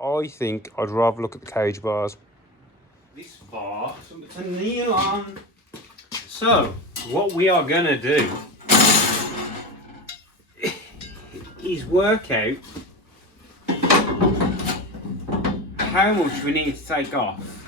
I think I'd rather look at the cage bars. This bar, something to kneel on. So, what we are going to do is work out how much we need to take off.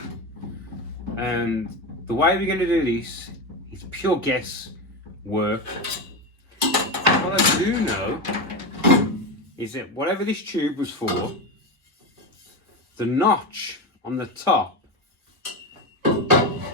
And the way we're going to do this is pure guess work. What I do know is that whatever this tube was for, the notch on the top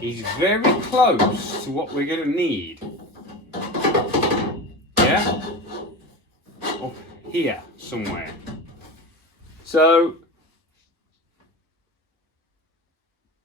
is very close to what we're going to need. Yeah? Up here somewhere. So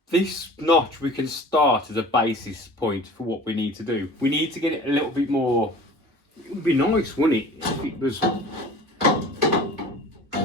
this notch we can start as a basis point for what we need to do. We need to get it a little bit more. It would be nice, wouldn't it, if it was,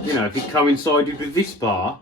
you know, if it coincided with this bar.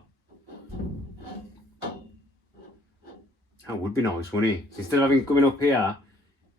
That would be nice, wouldn't it? Instead of having coming up here,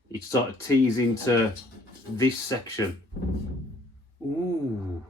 it sort of tees into this section. Ooh.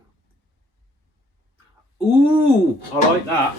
Ooh, I like that.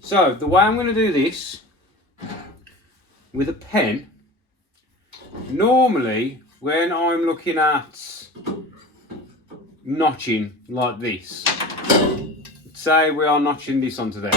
So, the way I'm going to do this, with a pen, normally when I'm looking at notching like this, say we are notching this onto there,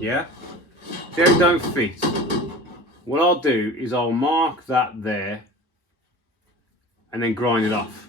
yeah? They don't fit. What I'll do is I'll mark that there and then grind it off.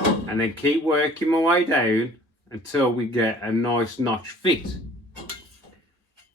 And then keep working my way down until we get a nice notch fit.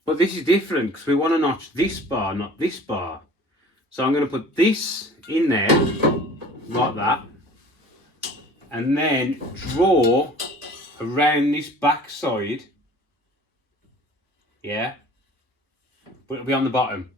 But this is different because we want to notch this bar, not this bar. So I'm going to put this in there, like that. And then draw around this back side. Yeah. But it'll be on the bottom.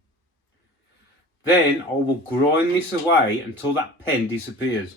Then I will grind this away until that pen disappears.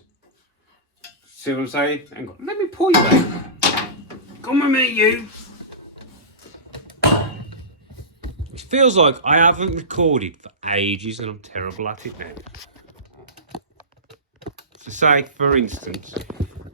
See what I'm saying? Hang on, let me pull you out. Come with me, you. It feels like I haven't recorded for ages and I'm terrible at it now. So say, for instance,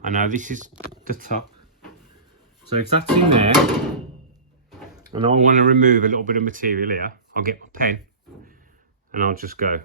I know this is the top. So if that's in there, and I want to remove a little bit of material here, I'll get my pen and I'll just go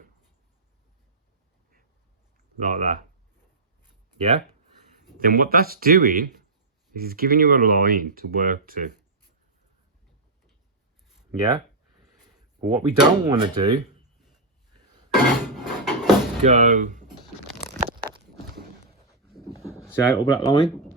like that. Yeah? Then what that's doing is it's giving you a line to work to. Yeah? But what we don't want to do is go, see up that line?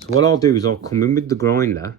So what I'll do is I'll come in with the grinder,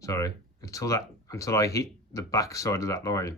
sorry, until I hit the back side of that line.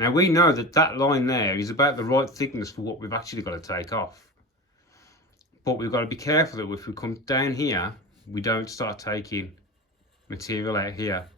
Now we know that that line there is about the right thickness for what we've actually got to take off. But we've got to be careful that if we come down here, we don't start taking material out here.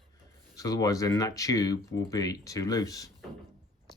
So otherwise then that tube will be too loose.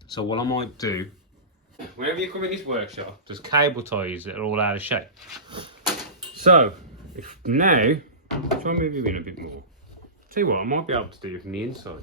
So what I might do, whenever you come in this workshop, there's cable ties that are all out of shape. So, if now, try and move you in a bit more. Tell you what, I might be able to do it from the inside.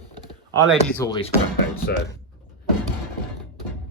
I'll edit all this crap out, so.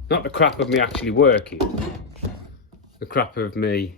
Not the crap of me actually working, the crap of me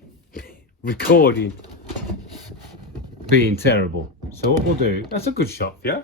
recording being terrible. So what we'll do, that's a good shot, yeah?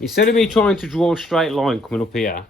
Instead of me trying to draw a straight line coming up here,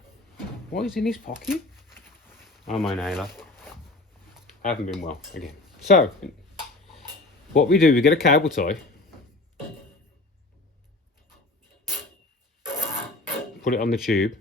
what is in this pocket? Oh, my nailer. I haven't been well again. So, what we do, we get a cable tie, put it on the tube.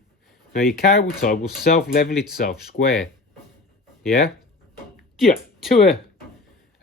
Now your cable tie will self-level itself square. Yeah? Yeah, to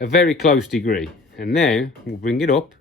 a very close degree. And now we'll bring it up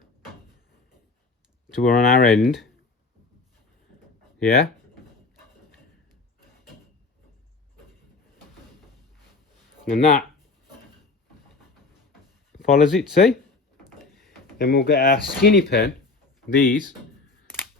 to where on our end. Yeah? And that follows it, see? Then we'll get our skinny pen, these,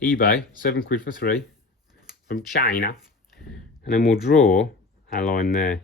eBay, £7 for 3, from China. And then we'll draw our line there.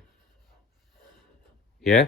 Yeah?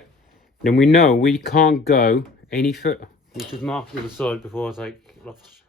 Then we know we can't go any further. We'll just mark the other side before I take it off.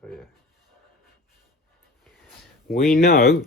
We know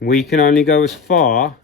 we can only go as far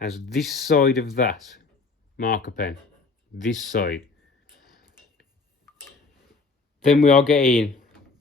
as this side of that marker pen. This side. then we're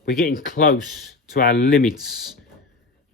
getting close to our limits.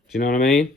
Do you know what I mean?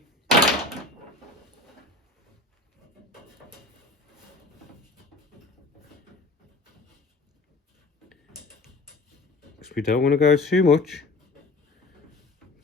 Because we don't want to go too much,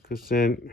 because then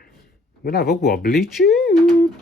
we'll have a wobbly tube.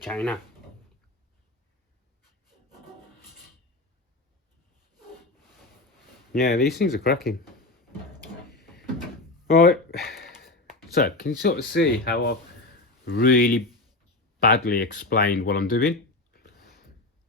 China. Yeah, these things are cracking. Right, so can you sort of see how I've really badly explained what I'm doing?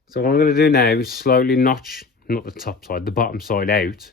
So what I'm going to do now is slowly notch, not the top side, the bottom side out,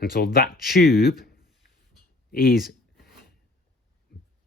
until that tube is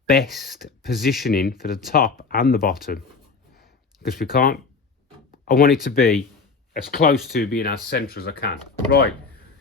best positioning for the top and the bottom. Because we can't, I want it to be as close to being as central as I can. Right.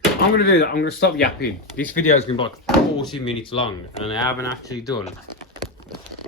I'm going to do that. I'm going to stop yapping. This video is going to be like 40 minutes long and I haven't actually done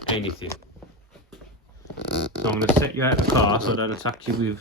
anything. So I'm going to set you out of the car so I don't attack you with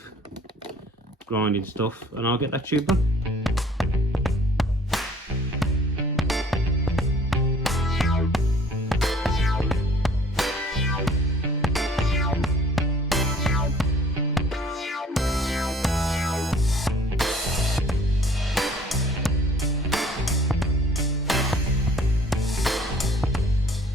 grinding stuff, and I'll get that tube done.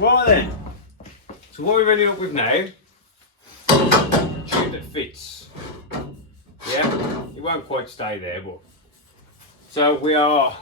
Right then, so what we've ended up with now, a tube that fits. Yeah, it won't quite stay there, but so we are.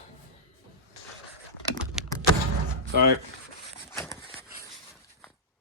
Sorry.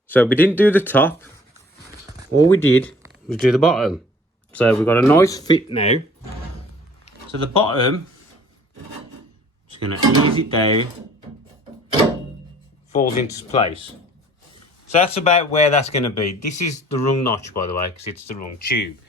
So we didn't do the top. All we did was do the bottom. So we've got a nice fit now. So the bottom, just gonna ease it down. Falls into place. So that's about where that's going to be. This is the wrong notch, by the way, because it's the wrong tube.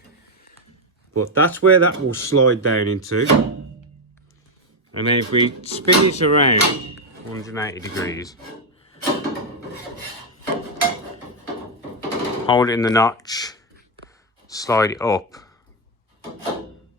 But that's where that will slide down into. And then if we spin this around 180 degrees, hold it in the notch, slide it up,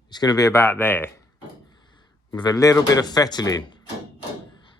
it's going to be about there, with a little bit of fettling.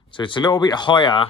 So it's a little bit higher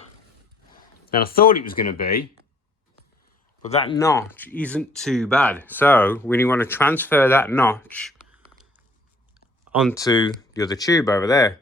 than I thought it was going to be. But that notch isn't too bad. So when you want to transfer that notch onto the other tube over there.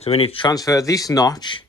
So we need to transfer this notch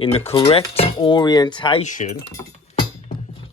in the correct orientation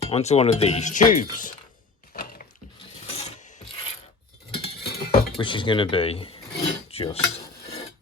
onto one of these tubes. Which is going to be just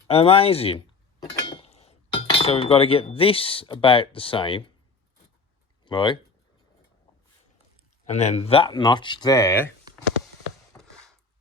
amazing. So we've got to get this about the same. Right, and then that notch there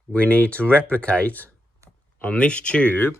we need to replicate on this tube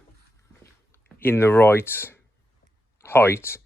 in the right height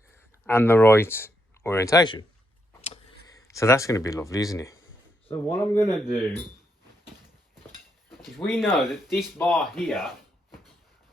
and the right orientation. So that's going to be lovely, isn't it? So what I'm going to do is, we know that this bar here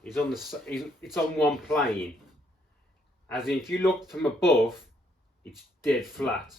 is on it's on one plane, as in if you look from above, it's dead flat.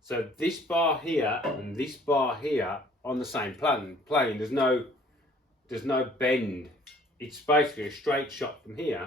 So this bar here and this bar here on the same plane. There's no bend. It's basically a straight shot from here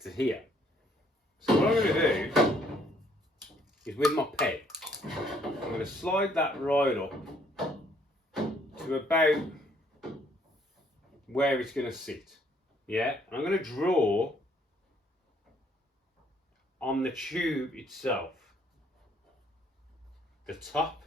to here. So what I'm going to do is, with my pen, I'm going to slide that right up to about where it's going to sit. Yeah, and I'm going to draw on the tube itself, the top,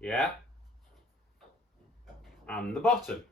yeah, and the bottom.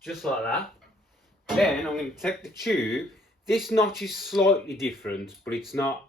Just like that. Then I'm going to take the tube. This notch is slightly different, but it's not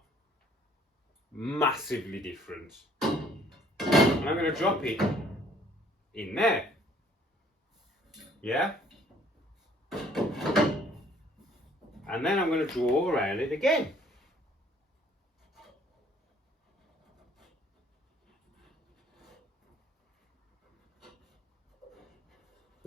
massively different. And I'm going to drop it in there. Yeah? And then I'm going to draw around it again.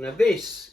Now this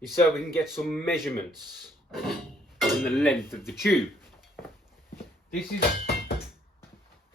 is so we can get some measurements in the length of the tube. This is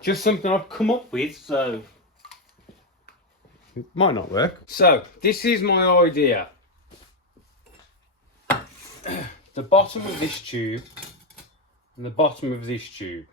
just something I've come up with, so it might not work. So this is my idea. The bottom of this tube and the bottom of this tube.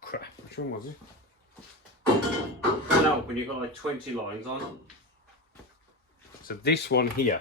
Crap, which one was it? No, when you've got like 20 lines on. So this one here.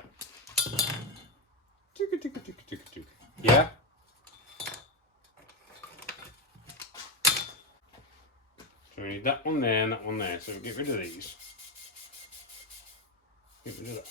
Yeah? So we need that one there and that one there. So we'll get rid of these. Get rid of that.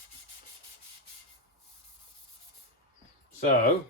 So,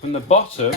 from the bottom,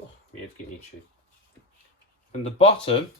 oh, my head's getting itchy. From the bottom,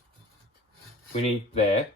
we need there,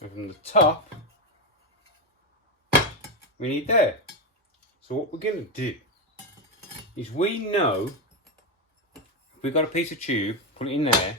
and from the top, we need there. So what we're going to do is we know if we've got a piece of tube, put it in there,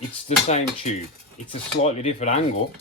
it's the same tube. It's a slightly different angle,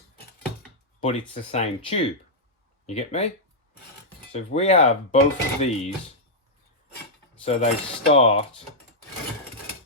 but it's the same tube. You get me? So if we have both of these, so they start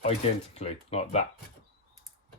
identically, like that.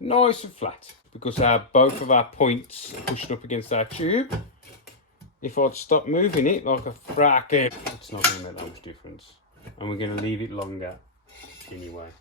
Nice and flat. Because I have both of our points pushed up against our tube. If I'd stop moving it like a fracker, it's not going to make that much difference. And we're going to leave it longer anyway.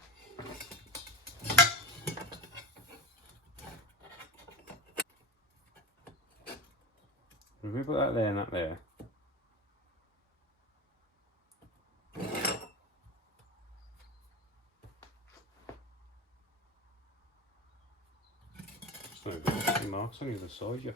If we put that there and that there. It's not even got marks on the other side, you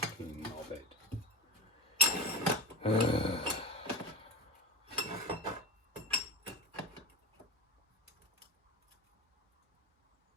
fucking knobhead.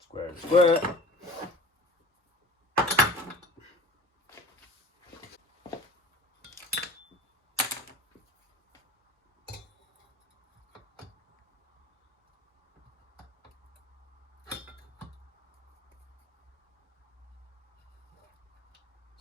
Square, square.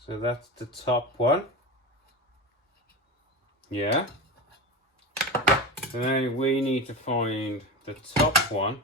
So that's the top one. Yeah. So now we need to find the top one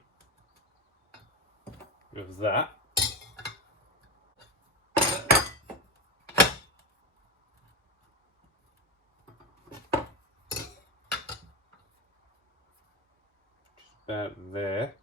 of that. Just about there.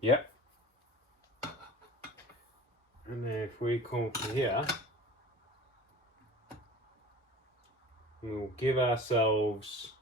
Yep. And then if we come from here, we'll give ourselves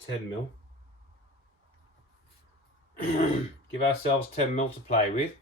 10 mil. Give ourselves 10 mil to play with.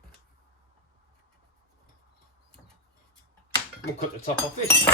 We'll cut the top off this.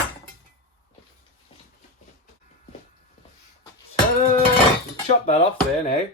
So, chop that off there now.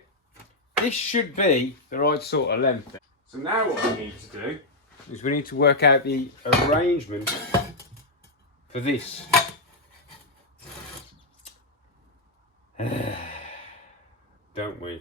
This should be the right sort of length. So now what we need to do is we need to work out the arrangement for this. Don't we?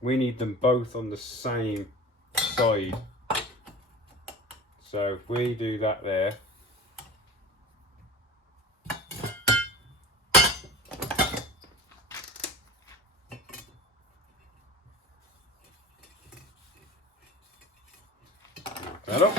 We need them both on the same side. So if we do that there, that up.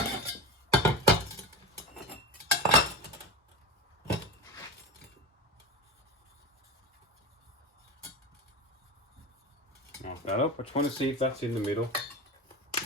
Knock that up. I just want to see if that's in the middle. So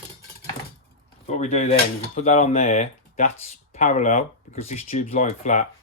what we do then is we put that on there. That's parallel because this tube's lying flat.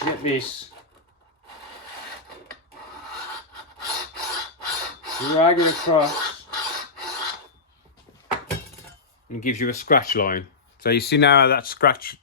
Get this. Drag it across. And gives you a scratch line. So you see now that scratch,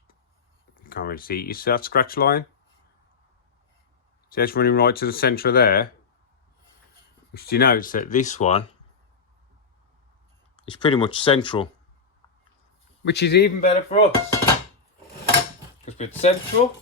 you can't really see it. You see that scratch line? See it's running right to the centre there. Which denotes that this one is pretty much central. Which is even better for us. Because we're central,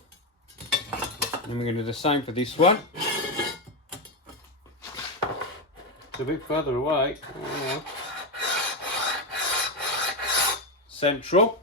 And we're going to do the same for this one. It's a bit further away. Oh. Central.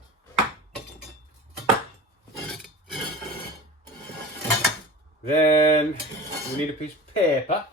Then we need a piece of paper.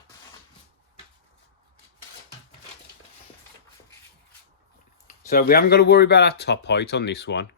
So we haven't got to worry about our top height on this one.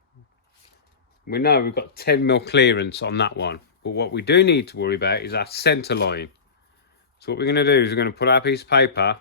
We know we've got 10mm clearance on that one. But what we do need to worry about is our centre line. So what we're going to do is we're going to put our piece of paper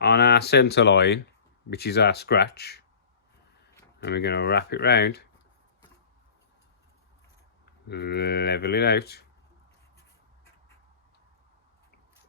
on our centre line, which is our scratch. And we're going to wrap it round. Level it out.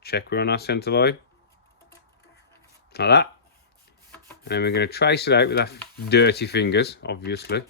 Check we're on our centre line. Like that. And then we're going to trace it out with our dirty fingers, obviously.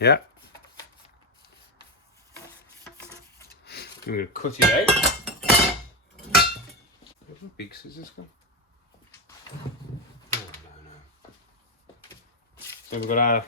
Yeah. I'm going to cut it out. Where's my big scissors gone? Oh, no. So we've got our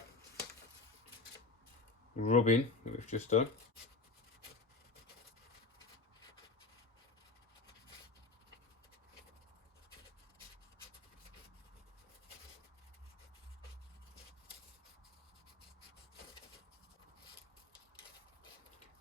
rubbing that we've just done.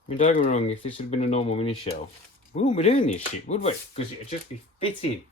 I mean, don't get me wrong, if this had been a normal mini shelf, we wouldn't be doing this shit, would we? Because it'd just be fitting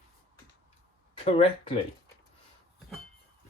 correctly.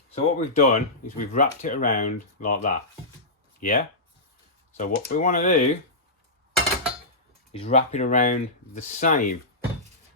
So what we've done is we've wrapped it around like that. Yeah? So what we want to do is wrap it around the same.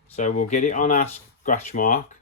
So we'll get it on our scratch mark.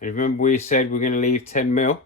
And remember we said we're going to leave 10mm.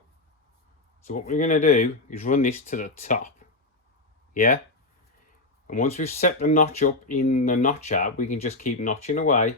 So what we're going to do is run this to the top. Yeah? And once we've set the notch up in the notcher, we can just keep notching away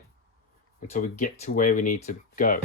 until we get to where we need to go.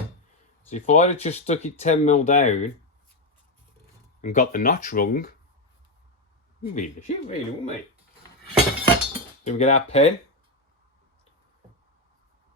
So if I'd have just stuck it 10mm down and got the notch rung, we'd be in the shit really, wouldn't we? Then we get our pen.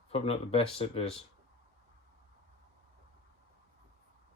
Probably not the best at this.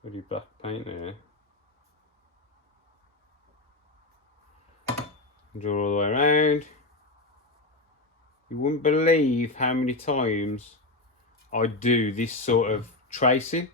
Pretty black paint there. Draw all the way around. You wouldn't believe how many times I do this sort of tracing.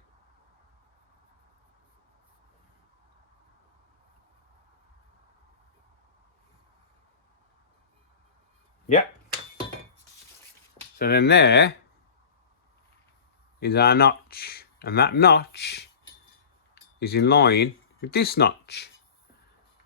Yep. So then there is our notch, and that notch is in line with this notch.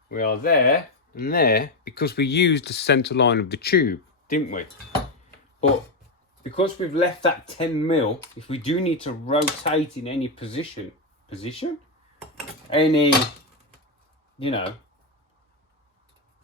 We are there and there because we used the centre line of the tube, didn't we? But because we've left that 10mm, if we do need to rotate in any any, you know,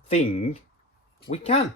thing, we can.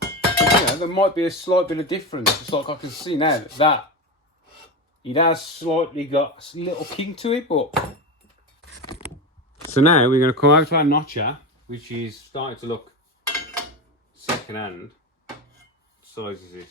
But, you know, there might be a slight bit of difference, just like I can see now that it has slightly got a little kink to it, but. So now we're going to come over to our notcher, which is starting to look second hand. What size is this?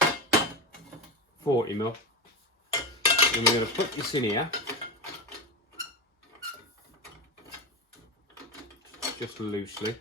40mm. And we're going to put this in here. Just loosely.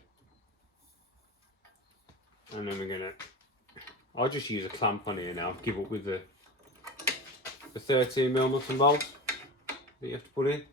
And then we're going to... I'll just use a clamp on here now. Give up with the 13mm nuts and bolts that you have to put in.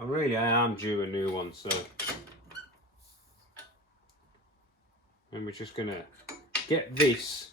I am due a new one, so. And we're just gonna get this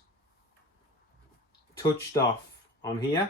touched off on here.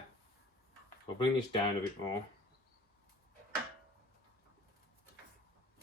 I'll bring this down a bit more.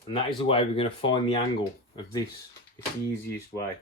And that is the way we're gonna find the angle of this. It's the easiest way.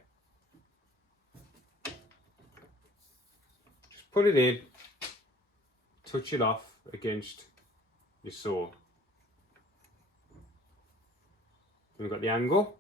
Just put it in, touch it off against your saw. We've got the angle,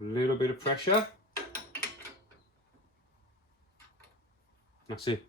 a little bit of pressure. That's it.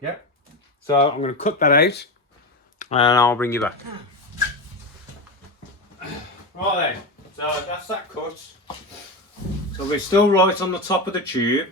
Yeah. So I'm going to cut that out and I'll bring you back. Right then, so that's that cut. So So we're still right on the top of the tube.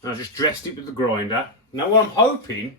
And I just dressed it with the grinder. Now what I'm hoping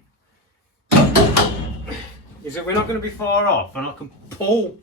is that we're not going to be far off and I can pull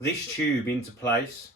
this tube into place.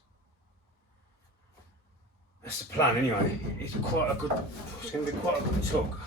That's the plan anyway. It's going to be quite a good tug.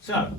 So,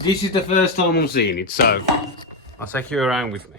this is the first time I'm seeing it, so I'll take you around with me.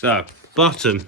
So, bottom,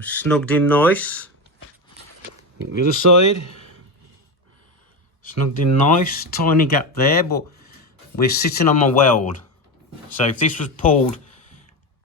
snugged in nice. The other side, snugged in nice, tiny gap there, but we're sitting on my weld. So if this was pulled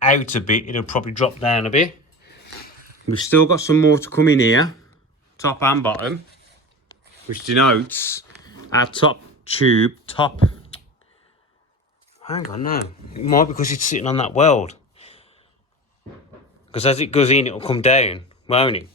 out a bit, it'll probably drop down a bit. We've still got some more to come in here, top and bottom, which denotes our top tube, hang on now, it might be because it's sitting on that weld. Because as it goes in, it'll come down, won't it?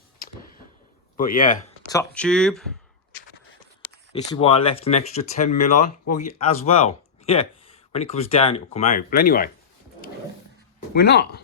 But yeah, top tube. This is why I left an extra 10mm on. Well, as well. Yeah, when it comes down, it'll come out. But anyway, we're not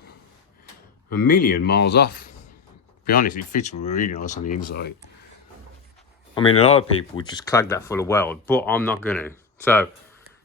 a million miles off. To be honest, it fits really nice on the inside. I mean, a lot of people would just clag that full of weld, but I'm not going to. So,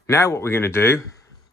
now what we're going to do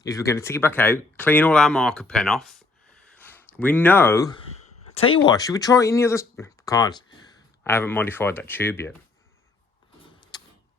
is we're going to take it back out, clean all our marker pen off. We know... I'll tell you what, should we try it in the other... Can't. I haven't modified that tube yet.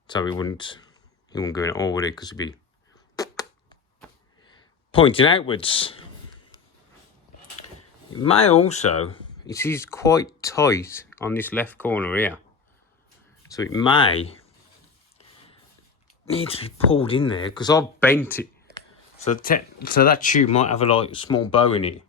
So it wouldn't go in at all, would it? Because it'd be pointing outwards. It may also, it is quite tight on this left corner here. So it may need to be pulled in there because I've bent it. So that tube might have a like small bow in it.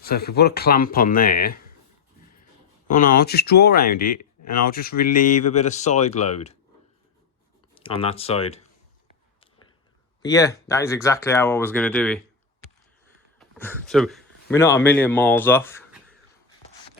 So if we put a clamp on there, oh no, I'll just draw around it and I'll just relieve a bit of side load on that side. But yeah, that is exactly how I was going to do it. So we're not a million miles off.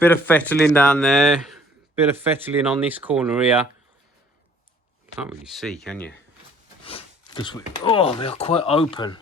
Bit of fettling down there, bit of fettling on this corner here. Can't really see, can you? Because we are quite open.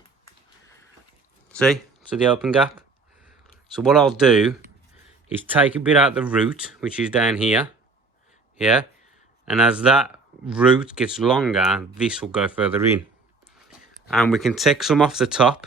See the open gap. So what I'll do is take a bit out the root, which is down here. Yeah, and as that root gets longer, this will go further in. And we can take some off the top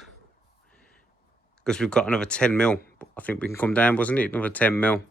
because we've got another 10mm. I think we can come down, wasn't it? Another 10mm.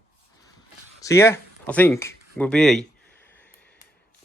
So yeah, I think we'll be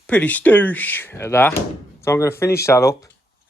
pretty stoosh at that. So I'm going to finish that up,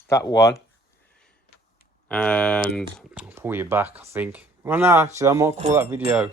that one. And I'll pull you back, I think. Well, no, actually, I might call that video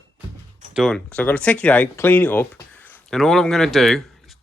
done. Because I've got to take it out, clean it up. Then all I'm going to do is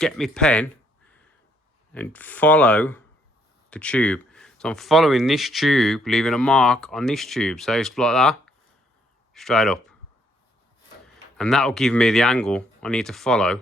get my pen and follow the tube. So I'm following this tube, leaving a mark on this tube. So it's like that, straight up. And that'll give me the angle I need to follow.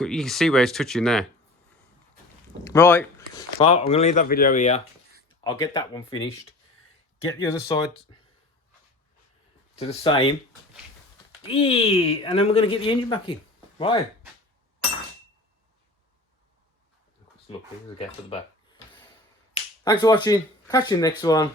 You can see where it's touching there. Right, well, I'm going to leave that video here. I'll get that one finished. Get the other side to the same. And then we're going to get the engine back in. Right. Look, there's a gap at the back. Thanks for watching. Catch you in the next one.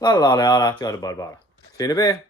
La la la la la. See you in a bit.